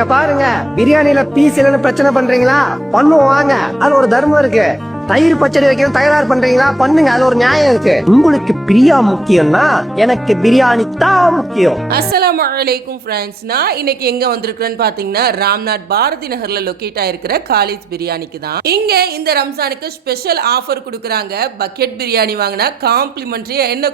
இங்க பாருங்க, பிரியாணில பீஸ் இல்லைன்னு பிரச்சனை பண்றீங்களா? பண்ணுவோம் வாங்க, அது ஒரு தர்மம் இருக்கு. தயிர் பச்சடி வைக்கணும் தயார் பண்றீங்களா? பண்ணுங்க, அது ஒரு நியாயம் இருக்கு. உங்களுக்கு பிரியா முக்கியம்னா எனக்கு பிரியாணி தான் முக்கியம். அஸ்ஸலாமு அலைக்கும் ஃப்ரெண்ட்ஸ். நான் இன்னைக்கு எங்க வந்திருக்கிறேன்னு பாத்தீங்கன்னா ராம்நாத் பாரதி நகர்ல லொகேட் ஆயிருக்கிற காலிஸ் பிரியாணிக்கு தான். இங்க இந்த ரம்ஜானுக்கு ஸ்பெஷல் ஆஃபர் கொடுக்குறாங்க. பக்கெட் பிரியாணி வாங்கினா காம்ப்ளிமெண்டரியா என்ன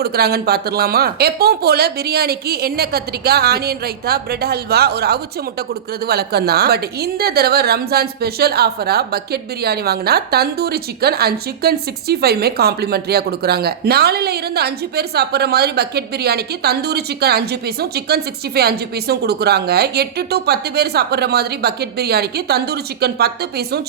கொடுக்குறாங்கன்னு பாத்துடலாமா? எப்பவும் போல பிரியாணிக்கு எண்ணெய் கத்திரிக்காய், ஆனியன் ரைத்தா, பிரெட் ஹல்வா, ஒரு அவிச்ச முட்டை கொடுக்கறது வழக்கம் தான். பட் இந்த தடவை ரம்ஜான் ஸ்பெஷல் ஆஃபரா பக்கெட் பிரியாணி வாங்கினா தந்தூரி சிக்கன் அண்ட் சிக்கன் 65 காம்ப்ளிமெண்டரியா கொடுக்குறாங்க. 4ல இருந்து 5 பேர் சாப்பிடுற மாதிரி பக்கெட் பிரியாணிக்கு தந்தூரி சிக்கன் 5 பீஸும் சிக்கன் 65 5 பீஸும் கொடுக்குறாங்க. 8 to 10 பேர் சாப்பிடுற மாதிரி பக்கெட் பிரியாணிக்கு தந்தூரி சிக்கன் 10 பீஸும்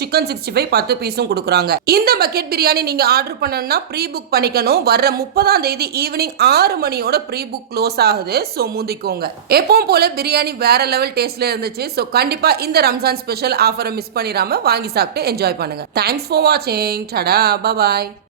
சிக்கன் 65 10 பீஸும் கொடுக்குறாங்க. இந்த பக்கெட் பிரியாணி நீங்க ஆர்டர் பண்ணணும்னா ப்ரீ புக் பண்ணிக்கணும். வர 30ஆம் தேதி ஈவினிங் 6 மணியோட ப்ரீ புக் க்ளோஸ் ஆகுது. சோ முந்திக்கோங்க. எப்பவும் போல பிரியாணி வேற லெவல் டேஸ்ட்ல இருந்துச்சு. சோ கண்டிப்பா இந்த ரம்ஜான் ஸ்பெஷல் ஆஃபரை மிஸ் பண்ணிராம வாங்கி சாப்பிட்டு என்ஜாய் பண்ணுங்க. தேங்க்ஸ் ஃபார் வாட்சிங். tada, bye bye.